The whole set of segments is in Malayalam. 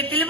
8ല്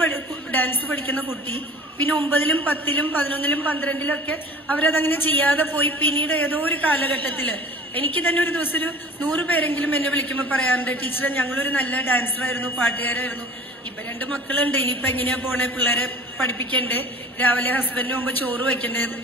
ഡാൻസ് പഠിക്കുന്ന കുട്ടി പിന്നെ 9ലും 10ലും 11ലും 12ലും ഒക്കെ അവരതങ്ങനെ ചെയ്യാതെ പോയി. പിന്നീട് ഏതോ ഒരു കാലഘട്ടത്തില് എനിക്ക് തന്നെ ഒരു ദിവസം ഒരു 100 പേരെങ്കിലും എന്നെ വിളിക്കുമ്പോൾ പറയാറുണ്ട്, ടീച്ചറെ ഞങ്ങളൊരു നല്ല ഡാൻസറായിരുന്നു, പാട്ടുകാരായിരുന്നു. ഇപ്പൊ 2 മക്കളുണ്ട്, ഇനിയിപ്പൊ എങ്ങനെയാ പോണേ, പിള്ളേരെ പഠിപ്പിക്കണ്ടേ, രാവിലെ ഹസ്ബൻഡിന് മുമ്പ് ചോറ് വെക്കേണ്ടത്,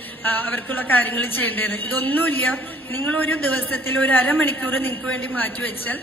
അവർക്കുള്ള കാര്യങ്ങൾ ചെയ്യേണ്ടത്. ഇതൊന്നുമില്ല. നിങ്ങളൊരു ദിവസത്തിൽ ഒരു അരമണിക്കൂർ നിങ്ങൾക്ക് വേണ്ടി മാറ്റിവെച്ചാൽ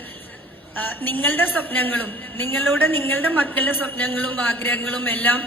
നിങ്ങളുടെ സ്വപ്നങ്ങളും നിങ്ങളുടെ മക്കളുടെ സ്വപ്നങ്ങളും ആഗ്രഹങ്ങളും എല്ലാം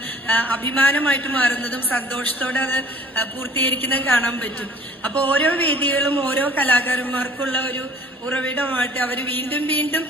അഭിമാനമായിട്ട് മാറുന്നതും സന്തോഷത്തോടെ അത് പൂർത്തീകരിക്കുന്നതും കാണാൻ പറ്റും. അപ്പൊ ഓരോ വേദികളും ഓരോ കലാകാരന്മാർക്കുള്ള ഒരു ഉറവിടമായിട്ട് അവർ വീണ്ടും വീണ്ടും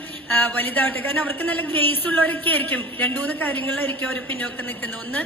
വലുതാവട്ടെ. കാരണം അവർക്ക് നല്ല ഗ്രേസ് ഉള്ളവരൊക്കെ ആയിരിക്കും. 2-3 കാര്യങ്ങളിലായിരിക്കും അവർ പിന്നോക്കം നിൽക്കുന്നത്. ഒന്ന്,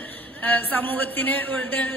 സമൂഹത്തിന്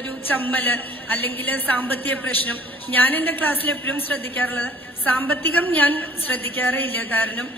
ഒരു ചമ്മല് അല്ലെങ്കിൽ സാമ്പത്തിക പ്രശ്നം. ഞാൻ എന്റെ ക്ലാസ്സിൽ എപ്പോഴും ശ്രദ്ധിക്കാറുള്ളത് സാമ്പത്തികം ഞാൻ ശ്രദ്ധിക്കാറേ ഇല്ല. കാരണം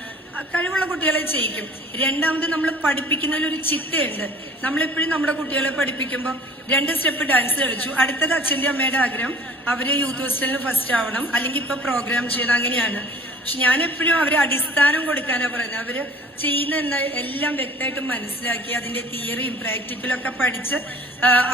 കഴിവുള്ള കുട്ടികളെ ചെയ്യിക്കും. രണ്ടാമത് നമ്മൾ പഠിപ്പിക്കുന്നതിൽ ഒരു ചിട്ടയുണ്ട്. നമ്മളെപ്പോഴും നമ്മുടെ കുട്ടികളെ പഠിപ്പിക്കുമ്പോൾ 2 സ്റ്റെപ്പ് ഡാൻസ് കളിച്ചു, അടുത്തത് അച്ഛന്റെ അമ്മയുടെ ആഗ്രഹം അവര് യൂത്ത് ഹോസ്റ്റലിന് ഫസ്റ്റ് ആവണം, അല്ലെങ്കിൽ ഇപ്പൊ പ്രോഗ്രാം ചെയ്യണം, അങ്ങനെയാണ്. പക്ഷെ ഞാൻ എപ്പോഴും അവരെ അടിസ്ഥാനം കൊടുക്കാനാ പറയുന്നത്. അവര് ചെയ്യുന്ന എല്ലാം വ്യക്തമായിട്ട് മനസ്സിലാക്കി അതിന്റെ തിയറിയും പ്രാക്ടിക്കലും ഒക്കെ പഠിച്ച്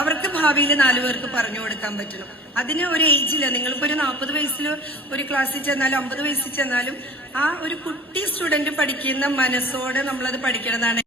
അവർക്ക് ഭാവിയിൽ 4 പേർക്ക് പറഞ്ഞു കൊടുക്കാൻ പറ്റണം. അതിന് ഒരു ഏജില്ല. നിങ്ങളിപ്പോ ഒരു 40 വയസ്സിൽ ഒരു ക്ലാസ്സിൽ ചെന്നാലും 50 വയസ്സിൽ ചെന്നാലും ആ ഒരു കുട്ടി സ്റ്റുഡന്റ് പഠിക്കുന്ന മനസ്സോടെ നമ്മളത് പഠിക്കണമെന്നാണ്